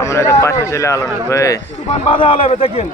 আমরা এদের পাশে চলে আলো না ভাই তুফান বাধা হলে দেখেন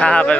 হ্যাঁ ভাই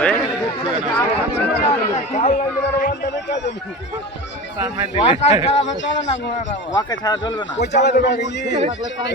ছাড়া চলবে না ওই চালা দেবে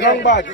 রংবাজ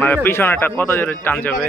মানে পিছনেটা কত জোরে টান যাবে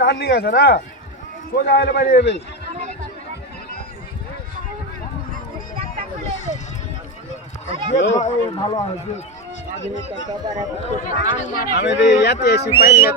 টার্নিং আছে না সোজা এলে বাইরে যাবে ভালো আছে আমি ইয়াতে এসি পাইলে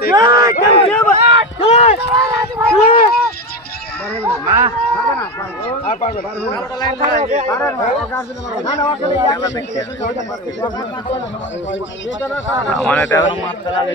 মানে দেখো মারতে লাগে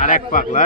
আর এক পাগলা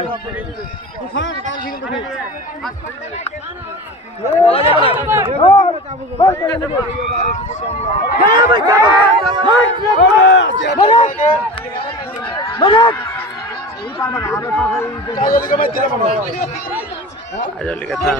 আজলি কথা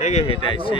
ಹೇಗೆ ಹೇಟಾಯ್ಸಿ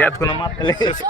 ಯಾತ್ কোনো মারতে লেগেছে